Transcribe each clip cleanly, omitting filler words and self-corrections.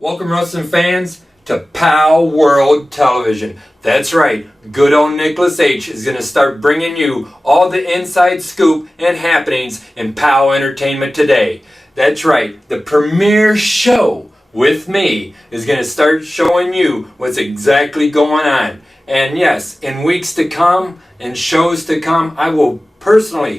Welcome, wrestling fans, to POWW Television. That's right, good old Nicholas H. is going to start bringing you all the inside scoop and happenings in POWW Entertainment today. That's right, the premiere show with me is going to start showing you what's exactly going on. And yes, in weeks to come and shows to come, I will personally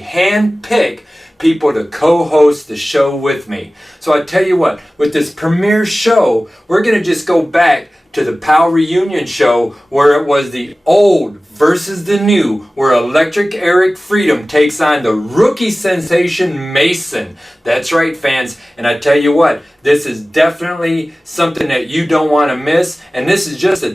hand-pick people to co-host the show with me. So I tell you what, with this premiere show, we're going to just go back to the POW reunion show where it was the old versus the new, where Electric Eric Freedom takes on the rookie sensation Mason. That's right, fans. And I tell you what, this is definitely something that you don't want to miss. And this is just a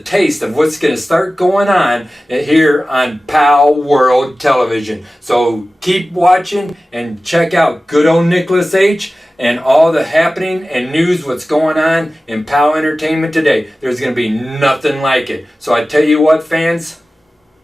taste of what's going to start going on here on POWW Television. So keep watching and check out good old Nicholas H. and all the happening and news what's going on in POW Entertainment today. There's going to be nothing like it. So I tell you what, fans,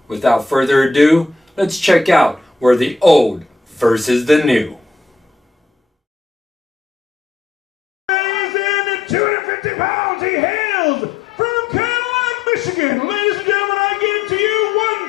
without further ado, let's check out where the old versus the new. Weighs in at 250 pounds, he hails from Cadillac, Michigan. Ladies and gentlemen, I give to you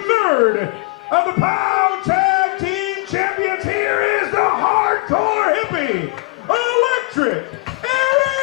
1/3 of the POW Tag Team Champions. Here is the hardcore hippie, Electric Eric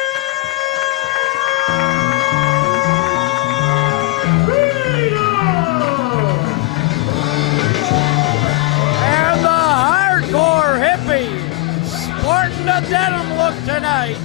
Freedom! And the hardcore hippie sporting the denim look tonight.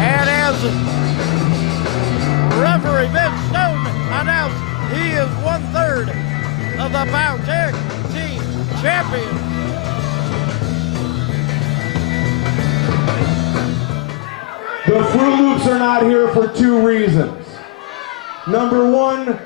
And as referee Vince Stone announced, he is 1/3 of the POW Tag Team Champions. The Fruit Loops are not here for two reasons. Number one,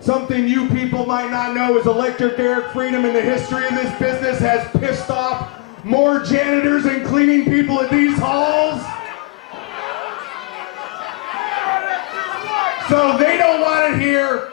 something you people might not know is Electric Eric Freedom in the history of this business has pissed off more janitors and cleaning people in these halls. So they don't want it here.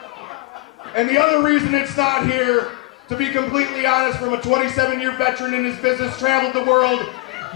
And the other reason it's not here, to be completely honest, from a 27-year veteran in this business, traveled the world,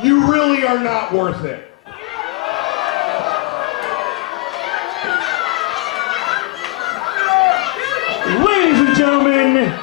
you really are not worth it. Ladies and gentlemen,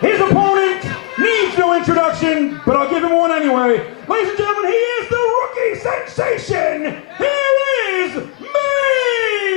his opponent needs no introduction, but I'll give him one anyway. Ladies and gentlemen, he is the rookie sensation. Here is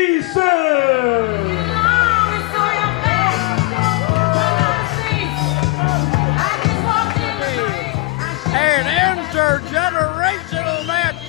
Mason. An intergenerational match.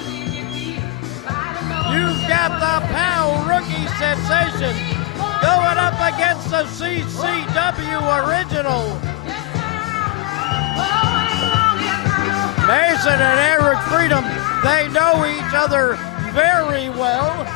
You've got the POW rookie sensation going up against the CCW original. Mason and Eric Freedom, they know each other very well.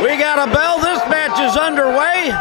We got a bell. This match is underway.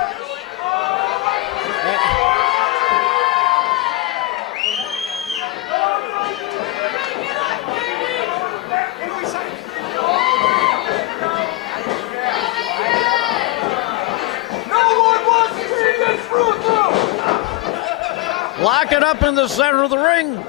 Lock it up in the center of the ring.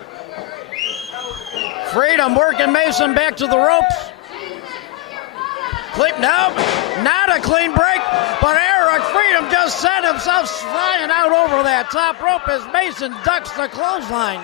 Freedom working Mason back to the ropes. No, not a clean break, but Eric Freedom just sent himself flying out over that top rope as Mason ducks the clothesline.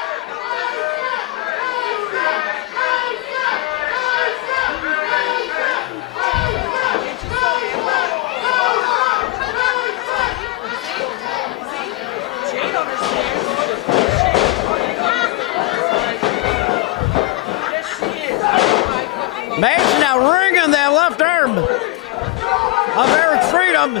Mason now ringing that left arm of Eric Freedom,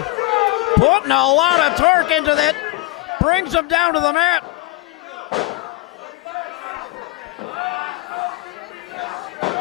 putting a lot of torque into that, brings him down to the mat.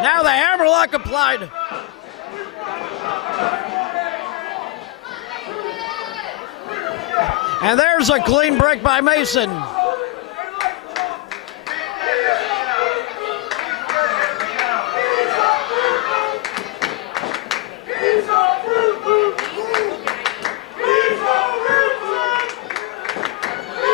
Now the hammerlock applied. And there's a clean break by Mason.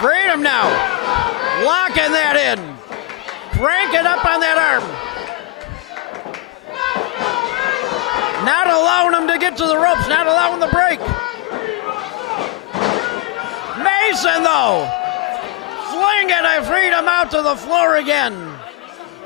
Freedom now, locking that in, cranking up on that arm. Not allowing him to get to the ropes, not allowing the break. Mason though, flinging a Freedom out to the floor again.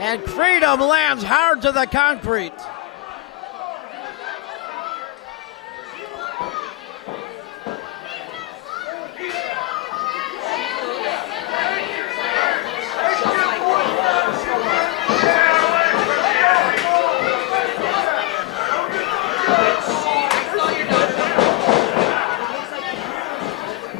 And Freedom lands hard to the concrete.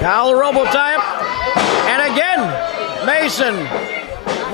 Collar robo tie-up, and again, Mason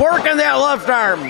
working that left arm.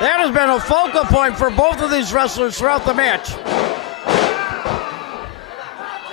That has been a focal point for both of these wrestlers throughout the match.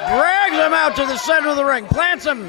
Drags him out to the center of the ring, plants him.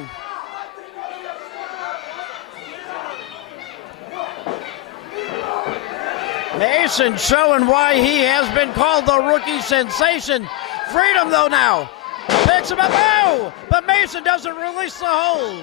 Mason showing why he has been called the rookie sensation. Freedom though now. Picks him up, oh! But Mason doesn't release the hold.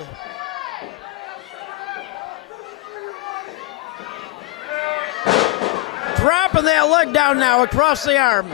Dropping that leg down now across the arm.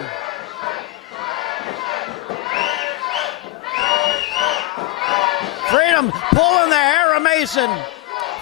Freedom pulling the hair of Mason,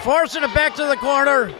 forcing it back to the corner.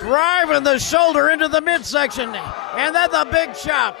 Driving the shoulder into the midsection, and then the big chop.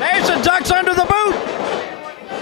Mason ducks under the boot,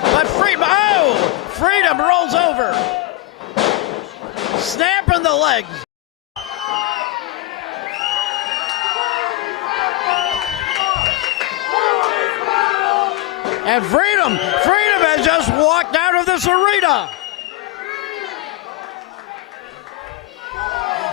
but Freedom rolls over, snapping the legs. And Freedom has just walked out of this arena.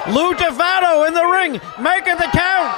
Lou Tefato in the ring, making the count.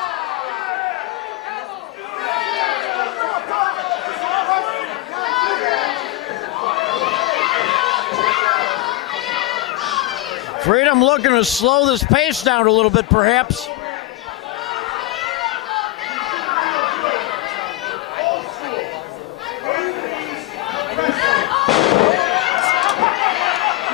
Freedom looking to slow this pace down a little bit, perhaps.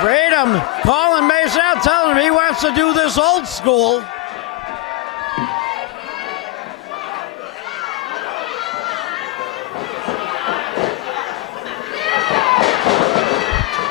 Freedom calling Mason out, telling him he wants to do this old school.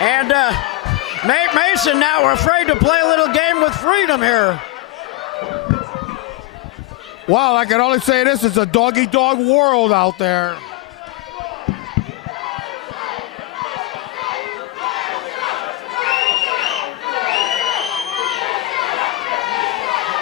And Mason now afraid to play a little game with Freedom here. Well, I can only say this, it's a dog-eat-dog world out there.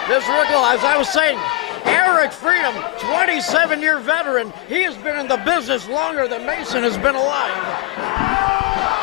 This Rickle, as I was saying, Eric Freedom, 27-year veteran. He has been in the business longer than Mason has been alive.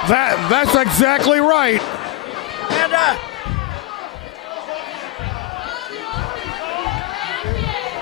That's exactly right. And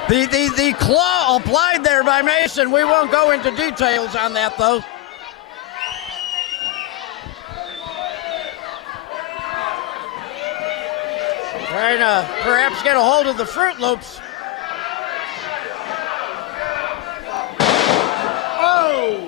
the claw applied there by Mason. We won't go into details on that though. Trying to perhaps get a hold of the Fruit Loops. Oh!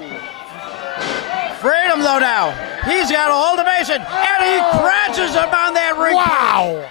Freedom, though, now. He's got a hold of Mason, and he crashes him on that ring. Wow!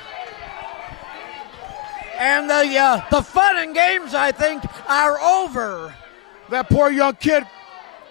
And the fun and games, I think, are over. That poor young kid,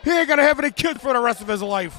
he ain't gonna have any kids for the rest of his life.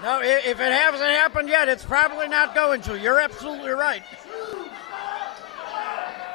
No, if it hasn't happened yet, it's probably not going to. You're absolutely right.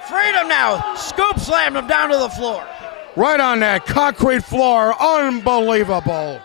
Freedom now. Scoop slammed him down to the floor. Right on that concrete floor. Unbelievable.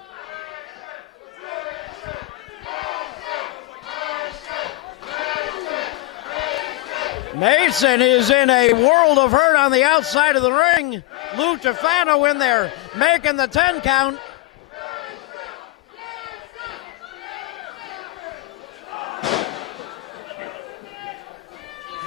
Mason is in a world of hurt on the outside of the ring. Lou Tufano in there making the 10 count.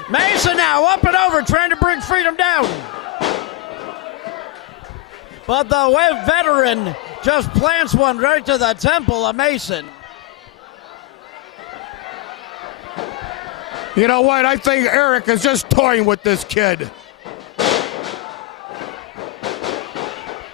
Mason now up and over trying to bring Freedom down. But the veteran just plants one right to the temple of Mason. You know what? I think Eric is just toying with this kid.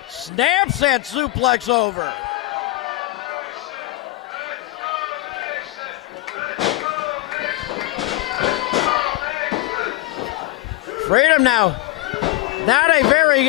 Snaps that suplex over. Freedom now. Not a very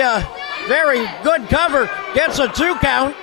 good cover. Gets a 2 count.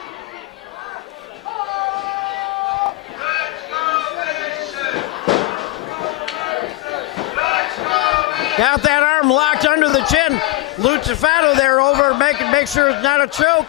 Got that arm locked under the chin. Lucifado there over, make sure it's not a choke.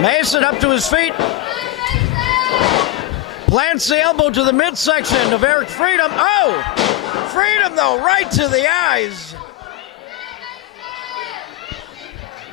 Mason up to his feet. Plants the elbow to the midsection of Eric Freedom. Oh! Freedom, though, right to the eyes.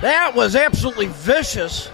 That was absolutely vicious.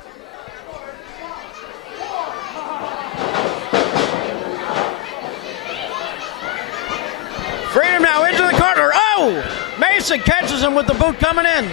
Freedom now into the corner. Oh! Mason catches him with the boot coming in.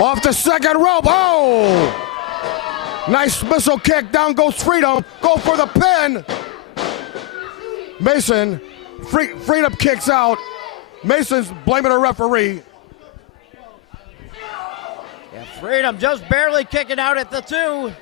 Off the second rope. Oh! Nice missile kick. Down goes Freedom. Go for the pin. Mason. Freedom kicks out. Mason's blaming the referee. Yeah, Freedom just barely kicking out at the 2.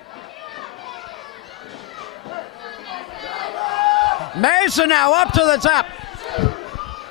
Mason now up to the top.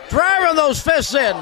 Driving those fists in.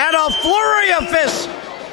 And a flurry of fists.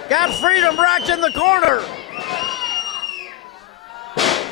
Got Freedom rocked in the corner.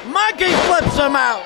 Monkey flips him out.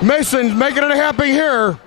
Mason's making it happen here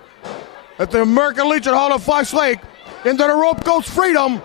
at the American Legion Hall of Fox Lake. Into the rope goes Freedom.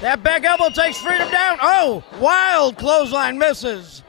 That back elbow takes Freedom down. Oh, wild clothesline misses.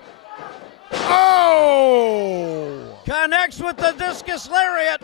Oh! Connects with the discus lariat.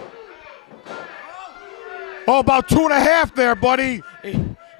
Oh, about 2.5 there, buddy.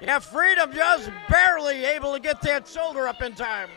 Yeah, Freedom just barely able to get that shoulder up in time.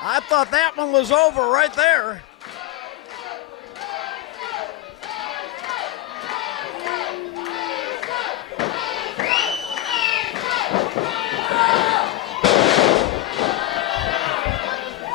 I thought that one was over right there.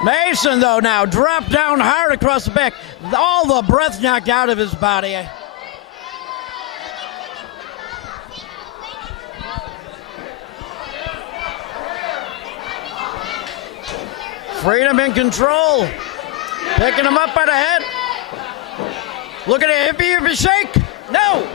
Mason, though, now dropped down hard across the back. All the breath knocked out of his body. Freedom in control. Picking him up by the head. Look at it, hippie shake. No.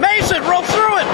Mason rolls through it.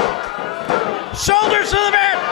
Shoulders to the mat.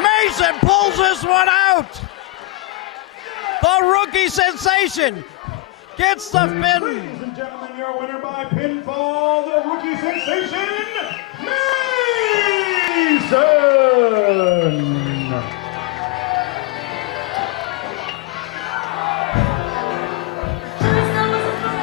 Mason pulls this one out. The rookie sensation gets the pin. Ladies and gentlemen, your winner by pinfall, the rookie sensation, Mason.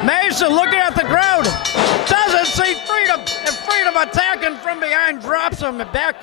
Mason looking at the crowd, doesn't see Freedom, and Freedom attacking from behind, drops him back.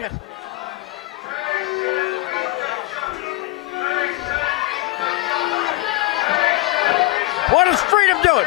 What is Freedom doing?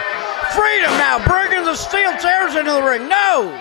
Freedom now bringing the steel chairs into the ring. No!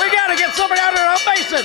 We got to get somebody out of Mason.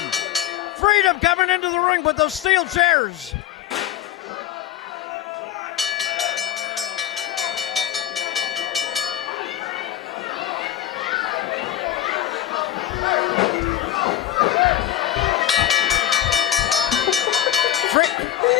Freedom coming into the ring with those steel chairs.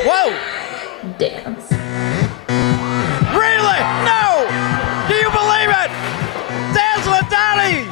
Whoa! Dance. Really? No! Do you believe it? Dazzle Donnie!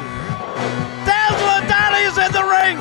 Dazzle Donnie is in the ring!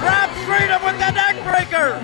Drops Freedom with the neck breaker!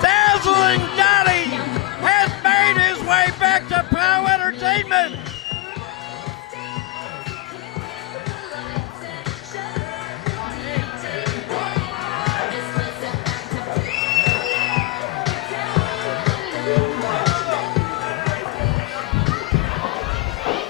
Dazzling Donnie has made his way back to POWW Entertainment!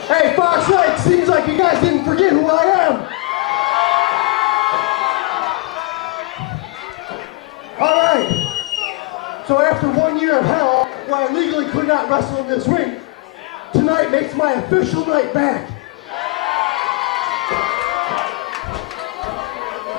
Hey, Fox Light, seems like you guys didn't forget who I am. All right. So after 1 year of hell, where I legally could not wrestle in this ring, tonight makes my official night back.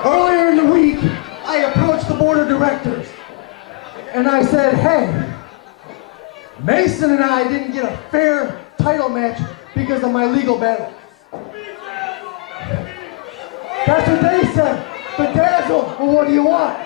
Earlier in the week, I approached the board of directors, and I said, hey, Mason and I didn't get a fair title match because of my legal battle. That's what they said. Bedazzled, well, what do you want?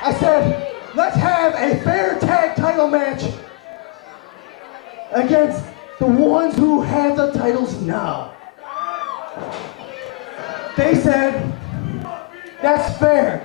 I said, let's have a fair tag title match against the ones who have the titles now. They said, that's fair.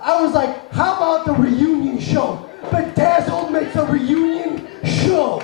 I was like, how about the reunion show? Bedazzled makes a reunion show.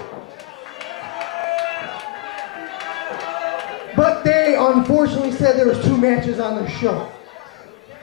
But they unfortunately said there was 2 matches on the show.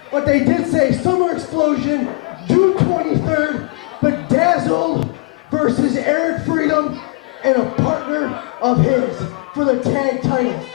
But they did say Summer Explosion, June 23rd, Bedazzled versus Eric Freedom and a partner of his for the tag titles.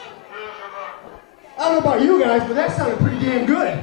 I don't know about you guys, but that sounded pretty damn good.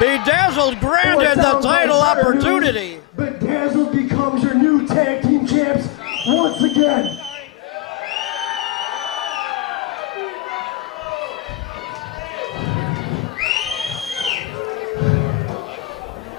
Bedazzled granted the title opportunity. Bedazzled becomes your new tag team champs once again.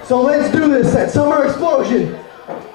So let's do this at Summer Explosion.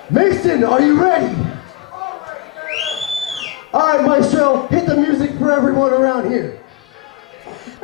Mason, are you ready? All right, Maestro, hit the music for everyone around here.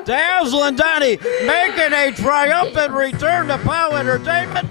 Dazzle and Donnie making a triumphant return to POWW Entertainment.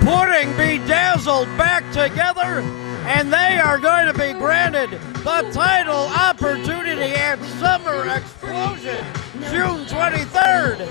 Putting Bedazzled back together, and they are going to be granted the title opportunity at Summer Explosion, June 23rd.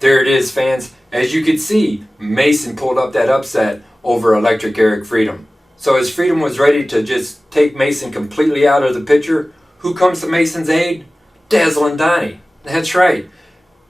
There it is, fans. As you can see, Mason pulled up that upset over Electric Eric Freedom. So as Freedom was ready to just take Mason completely out of the picture, who comes to Mason's aid? Dazzle and Donnie. That's right.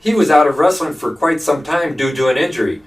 He was out of wrestling for quite some time due to an injury.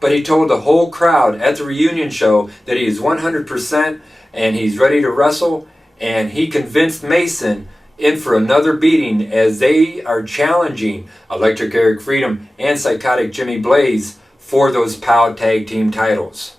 But he told the whole crowd at the reunion show that he is 100% and he's ready to wrestle. And he convinced Mason in for another beating as they are challenging Electric Eric Freedom and Psychotic Jimmy Blaze for those POW tag team titles.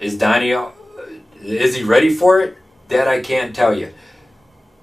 Is he ready for it? That I can't tell you.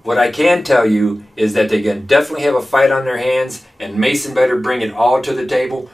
What I can tell you is that they can definitely have a fight on their hands, and Mason better bring it all to the table.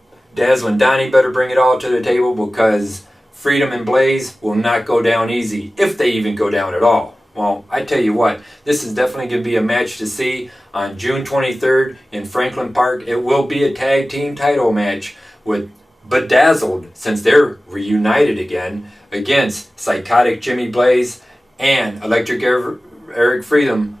Dazzle and Donnie better bring it all to the table, because Freedom and Blaze will not go down easy, if they even go down at all. Well, I tell you what, this is definitely going to be a match to see on June 23rd in Franklin Park. It will be a tag team title match with Bedazzled, since they're reunited again, against Psychotic Jimmy Blaze and Electric Eric Freedom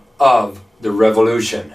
of the Revolution.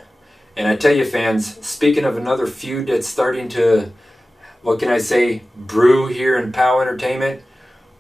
And I tell you, fans, speaking of another feud that's starting to, what can I say, brew here in POWW Entertainment,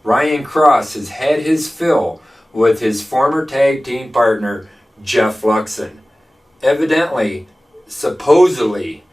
Ryan Cross has had his fill with his former tag team partner, Jeff Luxon. Evidently, supposedly,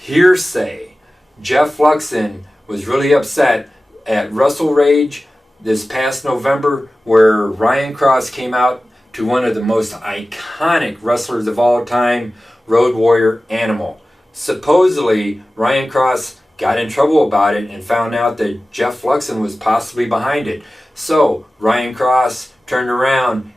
hearsay, Jeff Luxon was really upset at Wrestle Rage this past November, where Ryan Cross came out to one of the most iconic wrestlers of all time, Road Warrior Animal. Supposedly, Ryan Cross got in trouble about it and found out that Jeff Luxon was possibly behind it. So Ryan Cross turned around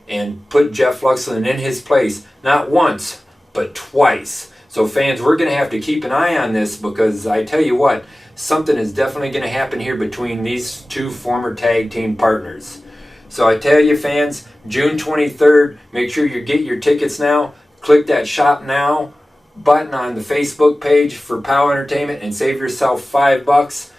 and put Jeff Luxon in his place, not once, but twice. So fans, we're going to have to keep an eye on this, because I tell you what, something is definitely going to happen here between these two former tag team partners. So I tell you fans, June 23rd, make sure you get your tickets now. Click that Shop Now button on the Facebook page for POWW Entertainment and save yourself $5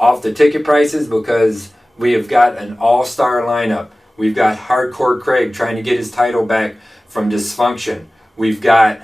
off the ticket prices, because we have got an all-star lineup. We've got Hardcore Craig trying to get his title back from Dysfunction. We've got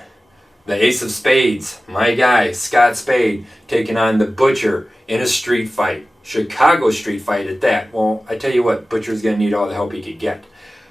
the Ace of Spades, my guy, Scott Spade, taking on the Butcher in a street fight. Chicago street fight at that. Well, I tell you what, Butcher's going to need all the help he could get.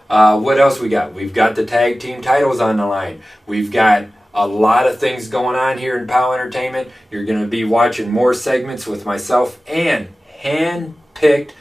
What else we got? We've got the tag team titles on the line. We've got a lot of things going on here in POWW Entertainment. You're going to be watching more segments with myself and hand-picked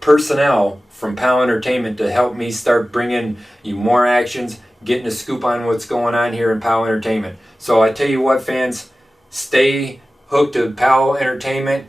personnel from POWW Entertainment to help me start bringing you more actions, getting a scoop on what's going on here in POWW Entertainment. So I tell you what, fans, stay hooked to POWW Entertainment.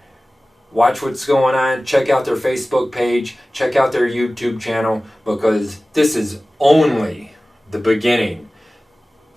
Watch what's going on. Check out their Facebook page. Check out their YouTube channel, because this is only the beginning.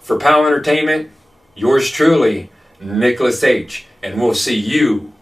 For POWW Entertainment, yours truly, Nicholas H. And we'll see you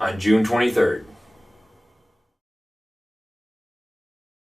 on June 23rd.